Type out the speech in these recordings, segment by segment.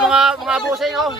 Mga busing oh,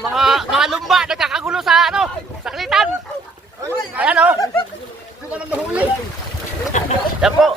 mga lumba nagkakagulo sa sa klitan. Ayan oh. Yan po.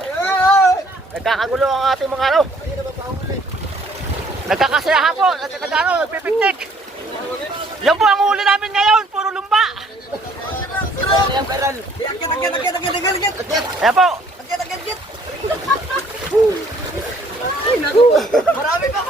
Nagkakagulo ang ating mga nagkakasayahan po, nagpipiknik. Yan po ang huli namin ngayon, puro lumba. Ayan po. Marami pa,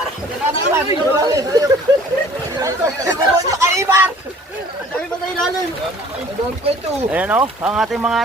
Ayan o, ang ating mga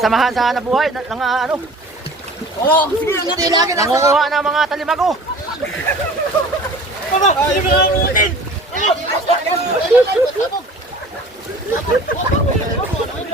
samahan sa nabuhay ng nangunguha ng mga talimago.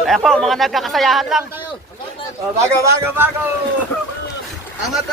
Ayan po, mga nagkakasayahan lang. Bago! Angat!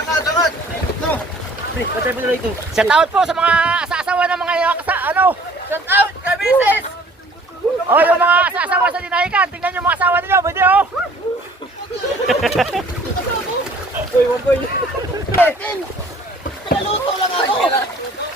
Shout out po sa mga asawa ng mga shout out kay Mrs. Oh, yung mga asawa sa Dinahican, tingnan yung mga asawa ninyo, pwede oh. Naluto lang ako!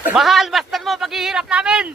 Mahal, bastan mo paghihirap namin.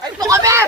Ay po kami!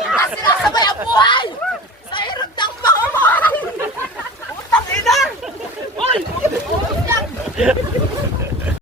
Kasi sinasabay ang buhay! Sa hirap ng mga mahal! Utang ina! Uy! Utang!